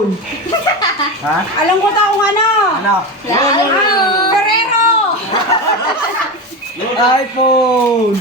Ha? Alam ko ta kung ano. Ano? Ferrero! iPhone!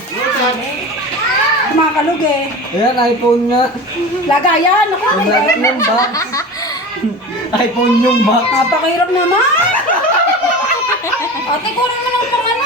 Kumakalog eh. Ayan, iPhone nga. Lagayan! Ako, Ang laki ng box. iPhone yung box. napakahirap naman! Ate, kunin mo lang pang ano.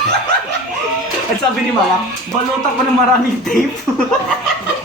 At sabi ni Mama, balutan ko ng maraming tape.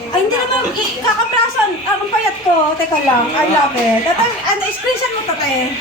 Ay, hindi naman, kakaplasan. Ang payat ko. Teka lang, I love it. Ate, screenshot mo tate.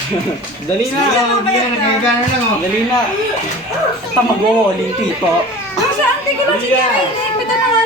Dali na. Screenshot mo payat ka. Dali na. Tamago, lintito. Ah, sa ante ko lang sige. Ipita naman.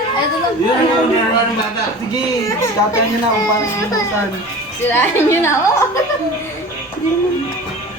Sige, katayan niyo na kung paano sinubukan. Sirahin nyo na ako.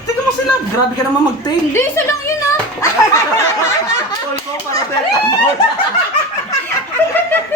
Teka mo sila, grabe ka naman mag-tape. Hindi, isa lang yun ah. Tol ko, para teka mo.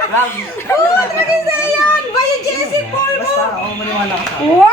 Grabe. Oo, talagang sa yan. Bayan Jessie Paul mo. Basta, ako maniwala ka sa Wow!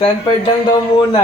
10 lang daw muna.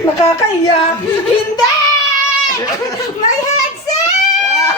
Nakakaiyak. Hindi! May headset!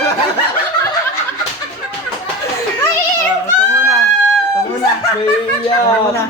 May Ito muna. Ito muna. Ito muna.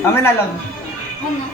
Amin na lang. Ano?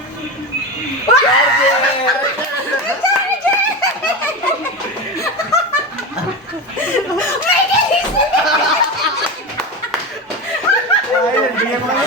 Ayun, bigyan mo na.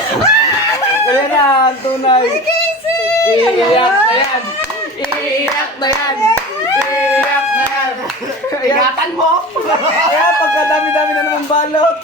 Kaya na, ang tunay. Iiyak na yan. Iiyak na yan. Iiyak na yan. Ingatan mo. Kaya pagkadami-dami na naman balot.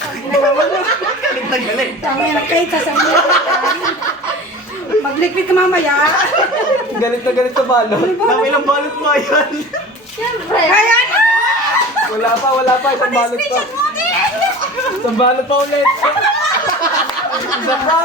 Galit na galit. Tama yan, kahit sasabihin ka. Maglikpit ka mamaya. Galit na galit sa balot. Dami lang balot mo yan. Siyempre. Kaya na! Wala pa. Isang balot pa. Screenshot mo, ate! Isang balot pa ulit. Isa pa.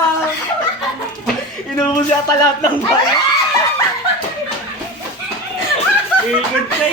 Inubos yata lahat ng bayan. Ikot ka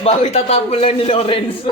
bago itatapon lang ni Lorenzo.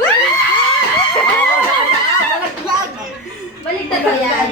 Baliktad ba yan?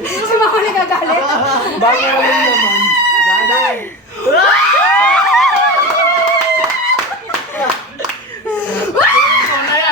Si Mahuli gagalit. Bago lang naman. Daday.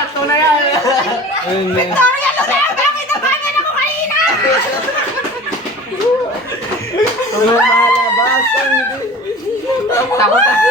Tunayan. Ayun na. Victoria Loren, bakit nabagan ako kanina? Malabas ang takot ako.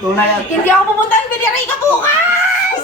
Tunayan. Hindi ako pumunta ng Binirica bukas!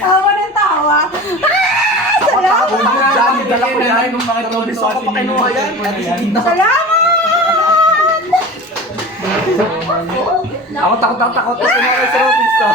Tawa ng tawa. Salamat! Dala ko yan. Kung bakit Robinson ako pa kinuha yan. Salamat! Ako takot. Kasi nga kay Robinson.